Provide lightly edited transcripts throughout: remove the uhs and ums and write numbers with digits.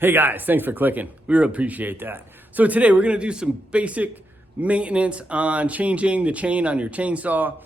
Hey guys, thanks for clicking. We really appreciate that. So today we're gonna do some basic maintenance on changing the chain on your chainsaw.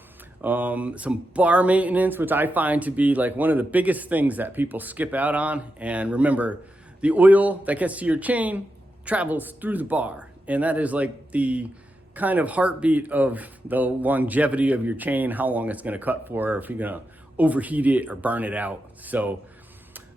Some bar maintenance, which I find to be like one of the biggest things that people skip out on. And remember, the oil that gets to your chain travels through the bar. And that is like the kind of heartbeat of the longevity of your chain, how long it's gonna cut for, or if you're gonna overheat it or burn it out. So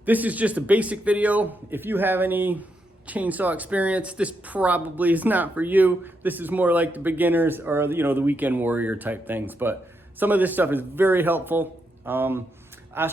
this is just a basic video. If you have any chainsaw experience, this probably is not for you. This is more like the beginners or the weekend warrior type things. But some of this stuff is very helpful. I'll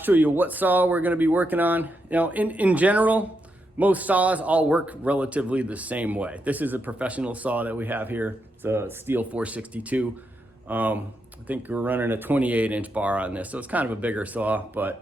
show you what saw we're gonna be working on. In general, most saws all work relatively the same way. This is a professional saw that we have here. It's a stihl 462. I think we're running a 28-inch bar on this, so it's kind of a bigger saw, but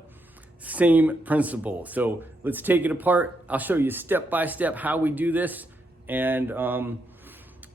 same principle. So let's take it apart. I'll show you step by step how we do this. And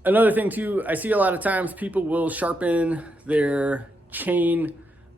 another thing too, I see a lot of times people will sharpen their chain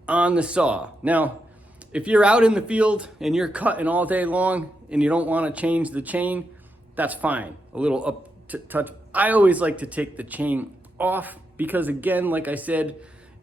on the saw. Now, if you're out in the field and you're cutting all day long and you don't want to change the chain, that's fine. A little up touch. I always like to take the chain off because, again, like I said,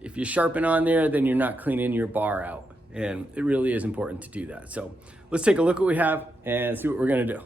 if you sharpen on there, then you're not cleaning your bar out. And it really is important to do that. So let's take a look at what we have and see what we're gonna do.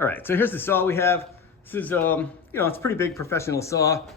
All right, so here's the saw we have. This is, it's a pretty big professional saw.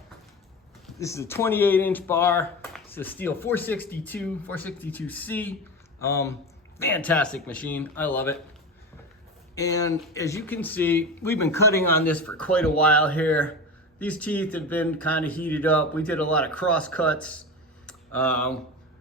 This is a 28-inch bar. It's a stihl 462C. Fantastic machine, I love it. And as you can see, we've been cutting on this for quite a while here. These teeth have been kind of heated up. We did a lot of cross cuts.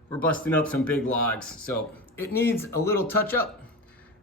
We're busting up some big logs. So it needs a little touch up,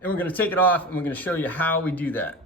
and we're gonna take it off and we're gonna show you how we do that.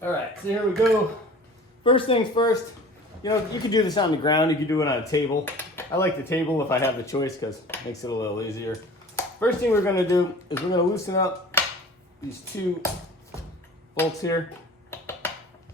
All right, so here we go. First things first, you can do this on the ground, you can do it on a table. I like the table if I have the choice because it makes it a little easier. First thing we're gonna do is we're gonna loosen up these two bolts here.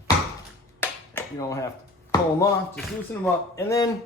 You don't have to pull them off, just loosen them up. And then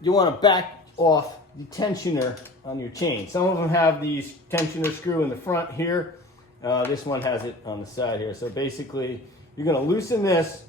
you want to back off the tensioner on your chain. Some of them have these tensioner screw in the front here. This one has it on the side here. So basically, you're going to loosen this,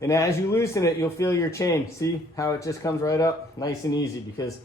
and as you loosen it, you'll feel your chain. See how it just comes right up? Nice and easy, because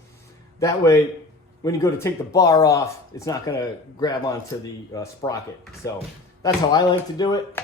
that way, when you go to take the bar off, it's not going to grab onto the sprocket. So that's how I like to do it.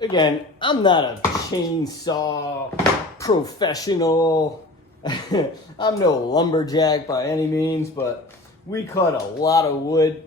Again, I'm not a chainsaw professional. I'm no lumberjack by any means, but we cut a lot of wood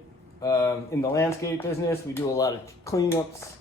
in the landscape business. We do a lot of cleanups,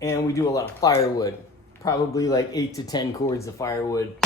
and we do a lot of firewood, probably like 8 to 10 cords of firewood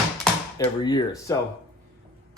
every year. So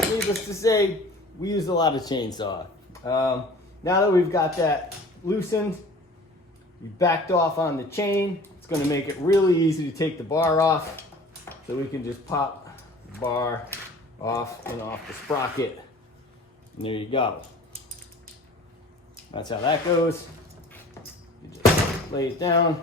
needless to say, we use a lot of chainsaw. Now that we've got that loosened, we backed off on the chain. It's going to make it really easy to take the bar off, so we can just pop the bar off and off the sprocket. And there you go. That's how that goes. You just lay it down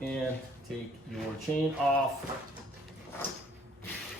and take your chain off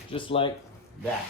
just like that.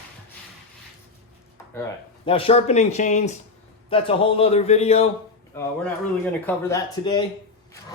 All right, now sharpening chains, that's a whole nother video. We're not really going to cover that today.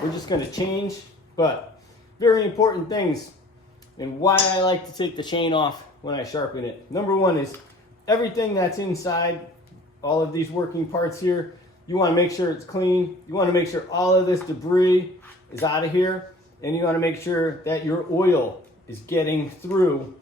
We're just going to change, but very important things and why I like to take the chain off when I sharpen it. Number one is everything that's inside all of these working parts here, you want to make sure it's clean. You want to make sure all of this debris is out of here, and you want to make sure that your oil is getting through.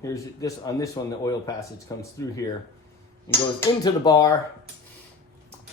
Here's this on this one, the oil passage comes through here and goes into the bar.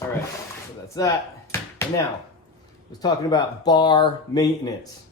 All right, so that's that. And now, I was talking about bar maintenance.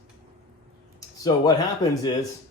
So what happens is,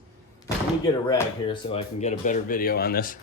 let me get a rag here so I can get a better video on this.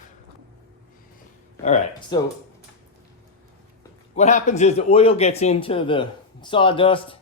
All right, so what happens is the oil gets into the sawdust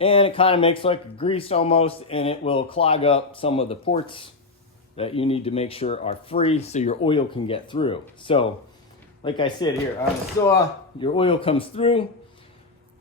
and it kind of makes like a grease almost, and it will clog up some of the ports that you need to make sure are free so your oil can get through. So like I said here on the saw, your oil comes through.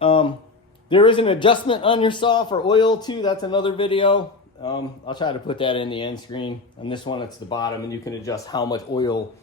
There is an adjustment on your saw for oil too. That's another video. I'll try to put that in the end screen. On this one, it's the bottom, and you can adjust how much oil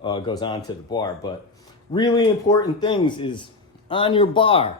goes onto the bar. But really important things is on your bar.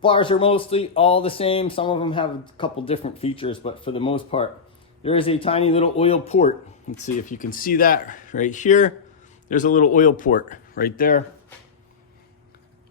Bars are mostly all the same. Some of them have a couple different features, but for the most part, there is a tiny little oil port. Let's see if you can see that right here. There's a little oil port right there.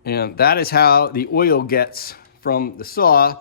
And that is how the oil gets from the saw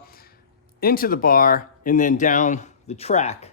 into the bar and then down the track.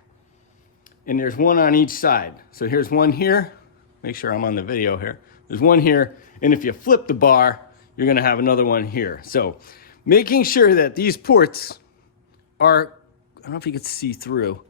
And there's one on each side. So here's one here. Make sure I'm on the video here. There's one here. And if you flip the bar, you're gonna have another one here. So making sure that these ports are, I don't know if you can see through,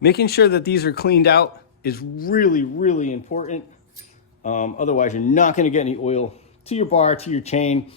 making sure that these are cleaned out is really, really important. Otherwise, you're not gonna get any oil to your bar, to your chain,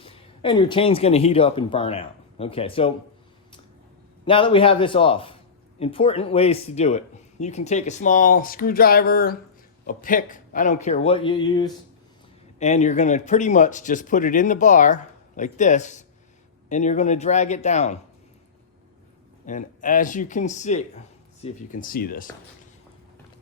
and your chain's gonna heat up and burn out. Okay, so now that we have this off, important ways to do it. You can take a small screwdriver, a pick, I don't care what you use, and you're gonna pretty much just put it in the bar like this, and you're gonna drag it down. And as you can see if you can see this.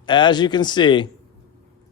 As you can see,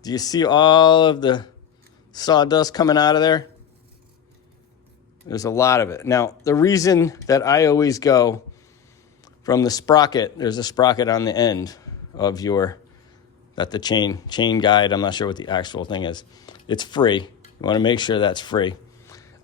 do you see all of the sawdust coming out of there? There's a lot of it. Now, the reason that I always go from the sprocket, there's a sprocket on the end of the chain guide, I'm not sure what the actual thing is. It's free. You wanna make sure that's free.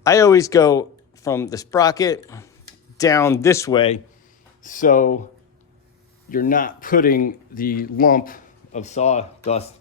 I always go from the sprocket down this way, so you're not putting the lump of sawdust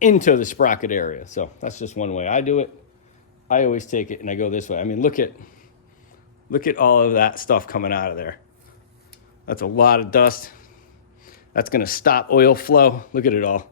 into the sprocket area. So that's just one way I do it. I always take it and I go this way. I mean, look at all of that stuff coming out of there. That's a lot of dust. That's gonna stop oil flow. Look at it all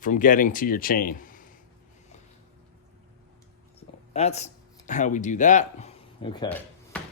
from getting to your chain. So that's how we do that. Okay.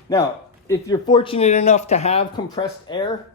Now, if you're fortunate enough to have compressed air,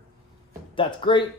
that's great.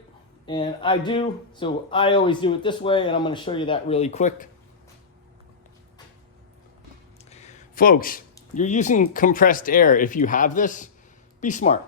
And I do, so I always do it this way, and I'm gonna show you that really quick. Folks, you're using compressed air. If you have this, be smart.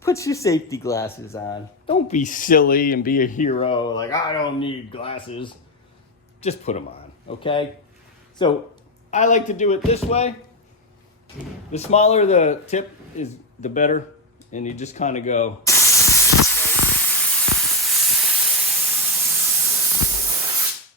Put your safety glasses on. Don't be silly and be a hero, like, I don't need glasses. Just put them on, okay? So I like to do it this way. The smaller the tip is, the better. And you just kind of go.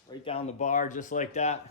Right down the bar, just like that.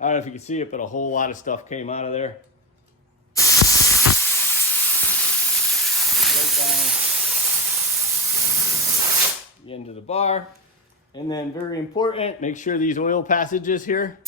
I don't know if you can see it, but a whole lot of stuff came out of there. Right down the end of the bar. And then very important, make sure these oil passages here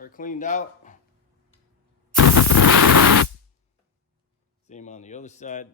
are cleaned out. Same on the other side.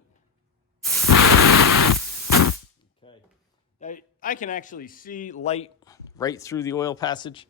Okay. I can actually see light right through the oil passage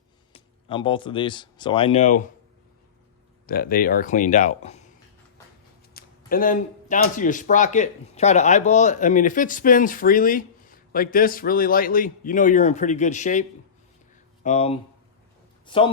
on both of these, so I know that they are cleaned out. And then down to your sprocket, try to eyeball it. I mean, if it spins freely like this, really lightly, you know you're in pretty good shape. Some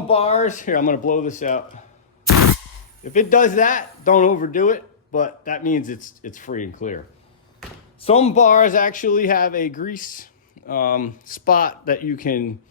bars, here, I'm gonna blow this out. If it does that, don't overdo it, but that means it's free and clear. Some bars actually have a grease spot that you can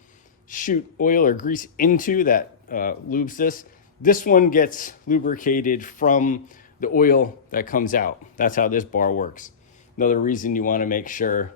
shoot oil or grease into that lubes this. This one gets lubricated from the oil that comes out. That's how this bar works. Another reason you want to make sure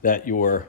that your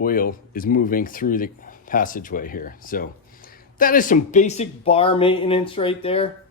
oil is moving through the passageway here. So that is some basic bar maintenance right there.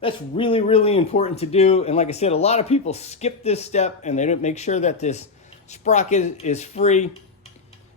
That's really, really important to do. And like I said, a lot of people skip this step and they don't make sure that this sprocket is free.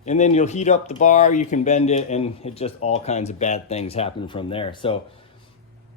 And then you'll heat up the bar, you can bend it, and it just all kinds of bad things happen from there. So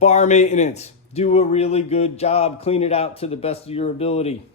bar maintenance, do a really good job, clean it out to the best of your ability.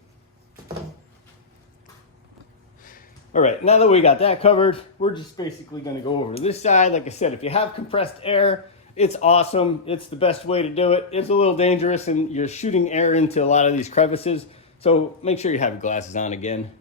All right, now that we got that covered, we're just basically gonna go over to this side. Like I said, if you have compressed air, it's awesome. It's the best way to do it. It's a little dangerous and you're shooting air into a lot of these crevices. So make sure you have your glasses on again.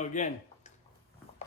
Now again,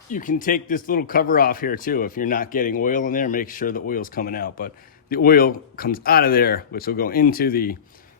you can take this little cover off here too. If you're not getting oil in there, make sure the oil's coming out. But the oil comes out of there, which will go into the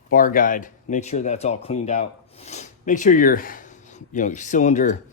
bar guide. Make sure that's all cleaned out. Make sure your cylinder,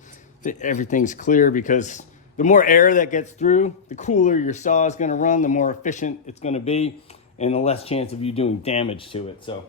everything's clear, because the more air that gets through, the cooler your saw is going to run, the more efficient it's going to be, and the less chance of you doing damage to it. So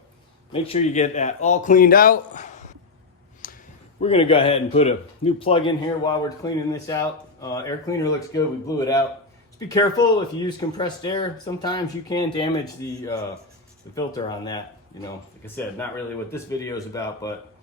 make sure you get that all cleaned out. We're going to go ahead and put a new plug in here while we're cleaning this out. Air cleaner looks good. We blew it out. Just be careful if you use compressed air. Sometimes you can damage the filter on that. Like I said, not really what this video is about, but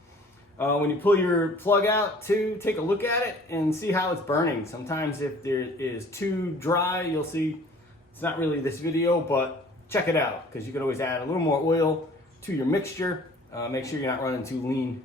when you pull your plug out, take a look at it and see how it's burning. Sometimes if there is too dry, you'll see it's not really this video, but check it out, because you can always add a little more oil to your mixture. Make sure you're not running too lean,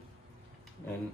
and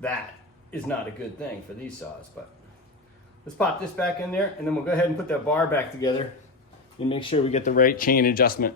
that is not a good thing for these saws. But let's pop this back in there, and then we'll go ahead and put that bar back together and make sure we get the right chain adjustment.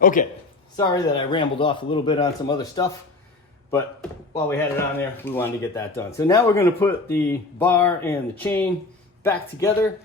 Okay, sorry that I rambled off a little bit on some other stuff, but while we had it on there, we wanted to get that done. So now we're going to put the bar and the chain back together.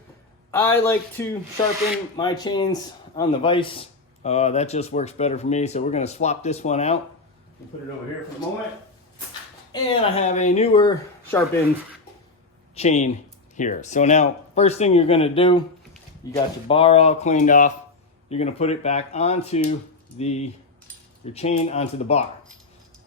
I like to sharpen my chains on the vise. That just works better for me. So we're going to swap this one out and put it over here for a moment. And I have a newer sharpened chain here. So now, first thing you're going to do, you got your bar all cleaned off. You're going to put it back onto your chain onto the bar.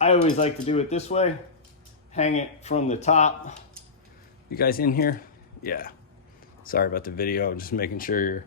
I always like to do it this way. Hang it from the top. You guys in here? Yeah. Sorry about the video. I'm just making sure you're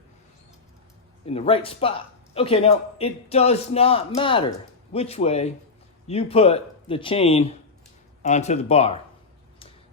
in the right spot. Okay, now it does not matter which way you put the chain onto the bar.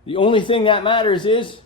The only thing that matters is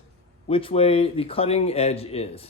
which way the cutting edge is.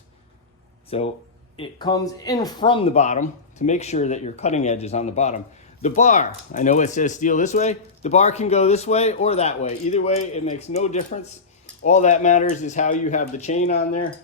So it comes in from the bottom to make sure that your cutting edge is on the bottom. The bar, I know it says steel this way. The bar can go this way or that way. Either way, it makes no difference. All that matters is how you have the chain on there,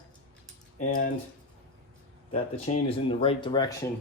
and that the chain is in the right direction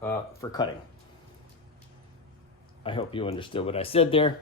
for cutting. I hope you understood what I said there.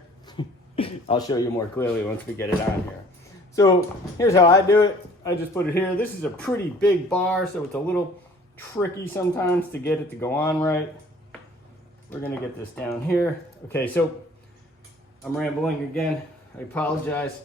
I'll show you more clearly once we get it on here. So here's how I do it. I just put it here. This is a pretty big bar, so it's a little tricky sometimes to get it to go on right. We're gonna get this down here. Okay, so I'm rambling again. I apologize.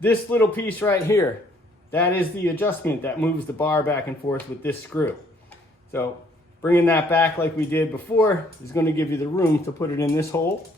This little piece right here, that is the adjustment that moves the bar back and forth with this screw. So bringing that back like we did before is going to give you the room to put it in this hole.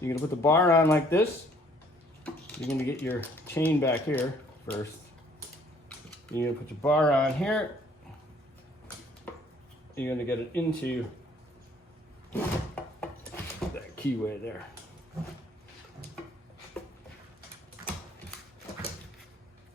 You're going to put the bar on like this. You're going to get your chain back here first. You're going to put your bar on here. You're going to get it into that keyway there.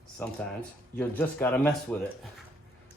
Sometimes you just got to mess with it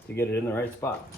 to get it in the right spot.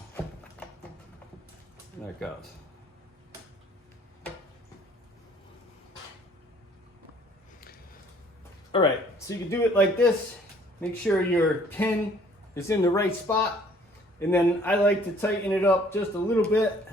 There it goes. All right, so you can do it like this. Make sure your pin is in the right spot. And then I like to tighten it up just a little bit.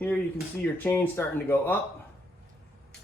Here you can see your chain starting to go up.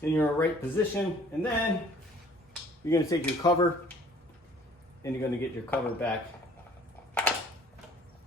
In your right position. And then you're going to take your cover and you're going to get your cover back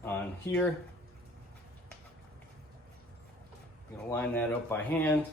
on here. You're going to line that up by hand.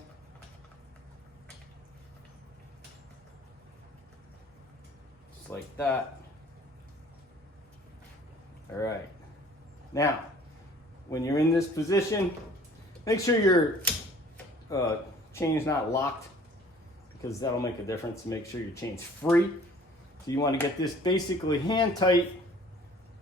Just like that. All right. Now, when you're in this position, make sure your chain is not locked, because that'll make a difference. Make sure your chain's free. So you want to get this basically hand tight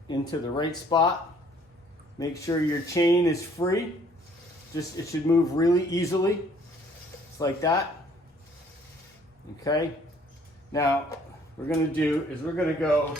into the right spot. Make sure your chain is free. It should move really easily. Just like that. Okay. Now, what we're going to do is we're going to go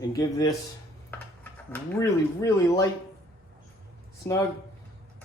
and give this really, really light snug.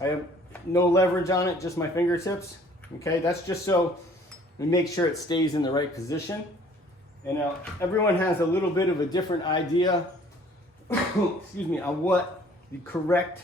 I have no leverage on it, just my fingertips. Okay, that's just so we make sure it stays in the right position. And now everyone has a little bit of a different idea excuse me, on what the correct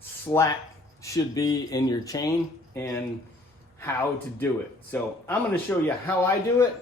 slack should be in your chain. And how to do it. So I'm going to show you how I do it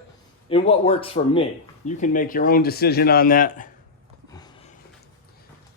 and what works for me. You can make your own decision on that.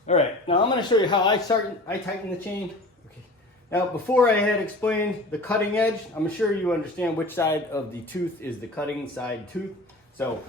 All right, now I'm going to show you how I tighten the chain. Okay. Now, before I had explained the cutting edge, I'm sure you understand which side of the tooth is the cutting side tooth. So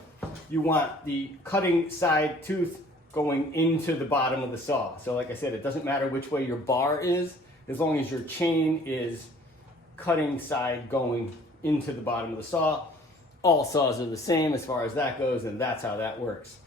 you want the cutting side tooth going into the bottom of the saw. So like I said, it doesn't matter which way your bar is, as long as your chain is cutting side going into the bottom of the saw. All saws are the same as far as that goes, and that's how that works.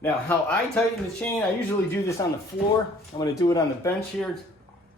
Now, how I tighten the chain, I usually do this on the floor. I'm going to do it on the bench here.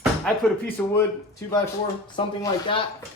I put a piece of wood, 2x4, something like that,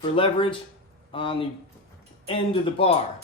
for leverage on the end of the bar.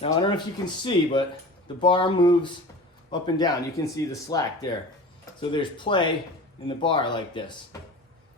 Now, I don't know if you can see, but the bar moves up and down. You can see the slack there. So there's play in the bar like this.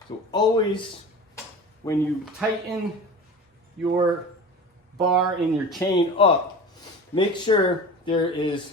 So always, when you tighten your bar and your chain up, make sure there is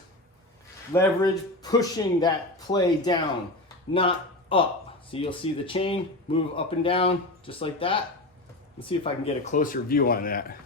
leverage pushing that play down, not up. So you'll see the chain move up and down just like that. Let's see if I can get a closer view on that.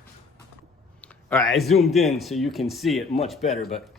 All right, I zoomed in so you can see it much better. But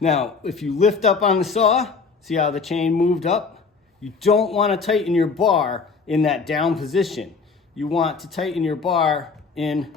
now, if you lift up on the saw, see how the chain moved up? You don't want to tighten your bar in that down position. You want to tighten your bar in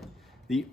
the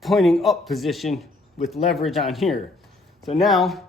pointing up position with leverage on here. So now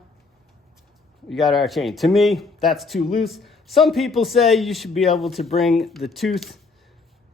we got our chain. To me, that's too loose. Some people say you should be able to bring the tooth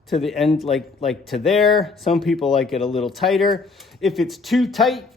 to the end like to there. Some people like it a little tighter. If it's too tight,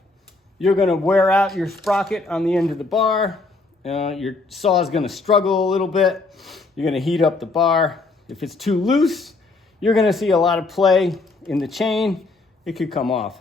you're gonna wear out your sprocket on the end of the bar. Your saw is gonna struggle a little bit. You're gonna heat up the bar. If it's too loose, you're gonna see a lot of play in the chain. It could come off.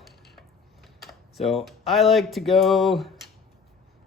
So I like to go,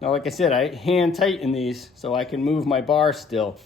now like I said, I hand tighten these so I can move my bar still.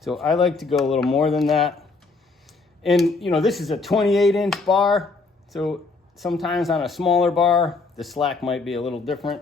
So I like to go a little more than that. And you know, this is a 28-inch bar, so sometimes on a smaller bar, the slack might be a little different.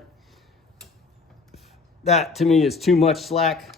That to me is too much slack.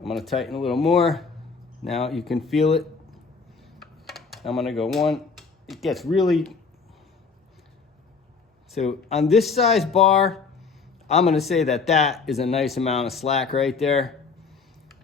I'm gonna tighten a little more. Now you can feel it. I'm gonna go one. It gets really, so on this size bar, I'm gonna say that that is a nice amount of slack right there.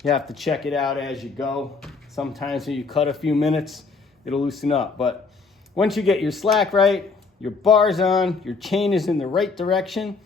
You have to check it out as you go. Sometimes when you cut a few minutes, it'll loosen up. But once you get your slack right, your bar's on, your chain is in the right direction,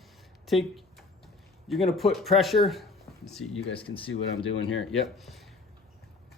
you're gonna put pressure. Let's see, you guys can see what I'm doing here. Yep.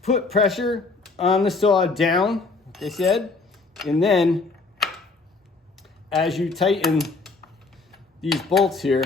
Put pressure on the saw down, like I said, and then as you tighten these bolts here,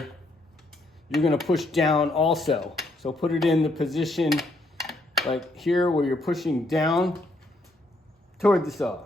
you're gonna push down also. So put it in the position like here where you're pushing down toward the saw.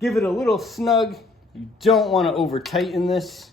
Give it a little snug. You don't want to over tighten this.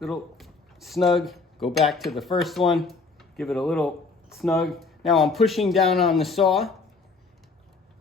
Little snug. Go back to the first one. Give it a little snug. Now I'm pushing down on the saw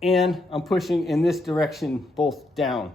and I'm pushing in this direction both down.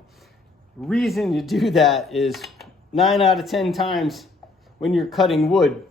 The reason you do that is 9 out of 10 times when you're cutting wood,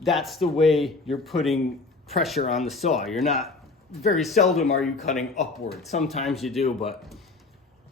that's the way you're putting pressure on the saw. You're not, very seldom are you cutting upward. Sometimes you do, but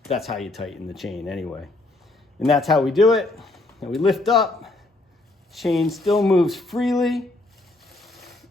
that's how you tighten the chain anyway. And that's how we do it. And we lift up, chain still moves freely.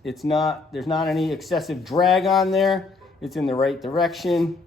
There's not any excessive drag on there. It's in the right direction. You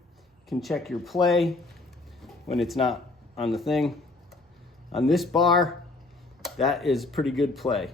can check your play when it's not on the thing. On this bar, that is pretty good play.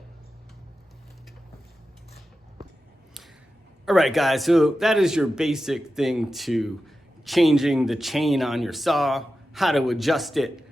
All right, guys, so that is your basic thing to changing the chain on your saw, how to adjust it,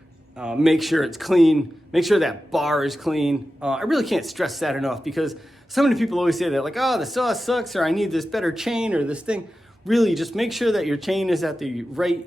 make sure it's clean, make sure that bar is clean. I really can't stress that enough because so many people always say that, like, oh, the saw sucks, or I need this better chain or this thing. Really, just make sure that your chain is at the right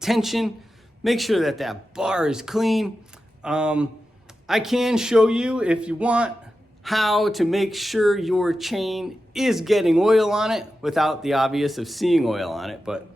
tension. Make sure that that bar is clean. I can show you, if you want, how to make sure your chain is getting oil on it without the obvious of seeing oil on it. But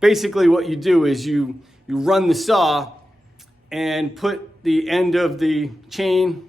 basically what you do is you run the saw and put the end of the chain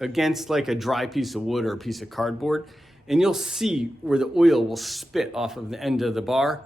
against like a dry piece of wood or a piece of cardboard, and you'll see where the oil will spit off of the end of the bar.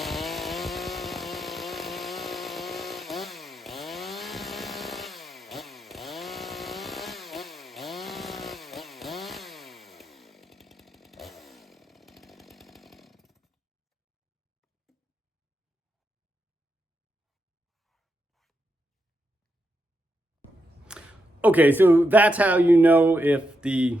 Okay, so that's how you know if the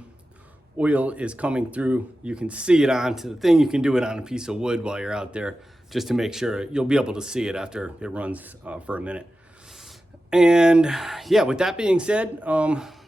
oil is coming through. You can see it onto the thing. You can do it on a piece of wood while you're out there just to make sure. You'll be able to see it after it runs for a minute. And yeah, with that being said,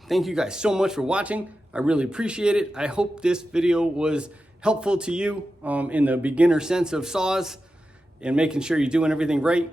thank you guys so much for watching. I really appreciate it. I hope this video was helpful to you in the beginner sense of saws and making sure you're doing everything right.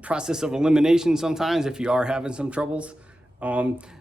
Process of elimination sometimes if you are having some troubles.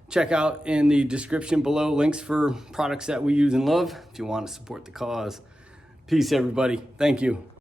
Check out in the description below links for products that we use and love if you want to support the cause. Peace, everybody. Thank you.